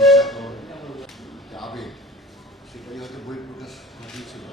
নির্যাতন, আবেগ সেটাই হয়তো বই প্রকাশ ঘটিয়েছিল।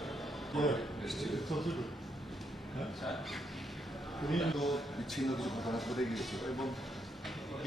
তো বিচ্ছিন্ন কিছু ঘটনা ঘটে গিয়েছিল এবং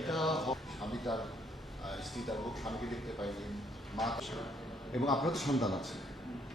এটা স্বামী তার স্ত্রী তার স্বামীকে দেখতে পায়নি, মা এবং আপনার তো সন্তান আছে।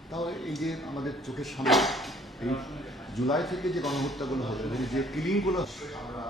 তাহলে এই যে আমাদের চোখের সামনে এই জুলাই থেকে যে গণহত্যাগুলো হলো এবং যে কিলিংগুলো আমরা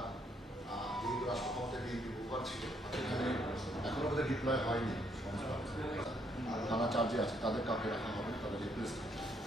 যেহেতু রাষ্ট্র ক্ষমতায় বিএনপি উপর ছিল এখানে এখনো আমাদের ডিপ্লয় হয়নি, থানা চার্জে আছে তাদের কাউকে রাখা হবে, তাদের রিপ্লেস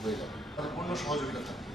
হয়ে যাবে, তাদের পূর্ণ সহযোগিতা থাকবে।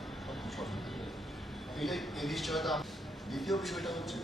এই নিশ্চয়তা। দ্বিতীয় বিষয়টা হচ্ছে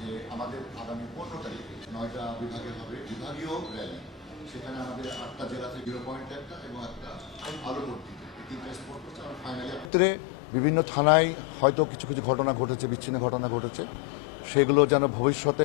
যে আমাদের আগামী 15 তারিখে 9টা বিভাগে হবে বিভাগীয় র্যালি। সেখানে আমাদের 8টা জেলা থেকে 0 পয়েন্ট একটা এবং একটা আলো ভর্তিতে এই 3টা স্পট করছে। আমরা ফাইনালি ক্ষেত্রে বিভিন্ন থানায় হয়তো কিছু কিছু ঘটনা ঘটেছে, বিচ্ছিন্ন ঘটনা ঘটেছে, সেগুলো যেন ভবিষ্যতে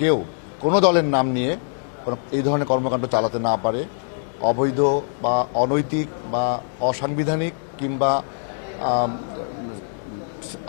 কেউ কোনো দলের নাম নিয়ে এই ধরনের কর্মকাণ্ড চালাতে না পারে। অবৈধ বা অনৈতিক বা অসাংবিধানিক কিংবা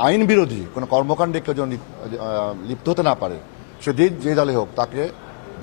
আইন বিরোধী কোনো কর্মকাণ্ডে কেউ যেন লিপ্ত হতে না পারে, সে যে দলে হোক তাকে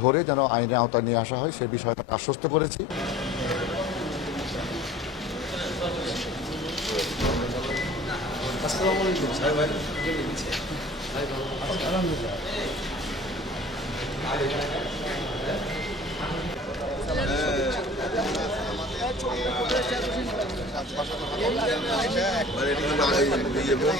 ধরে যেন আইনের আওতায় নিয়ে আসা হয়, সে বিষয়ে আশ্বস্ত করেছি।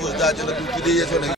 বুঝতে পারছো না,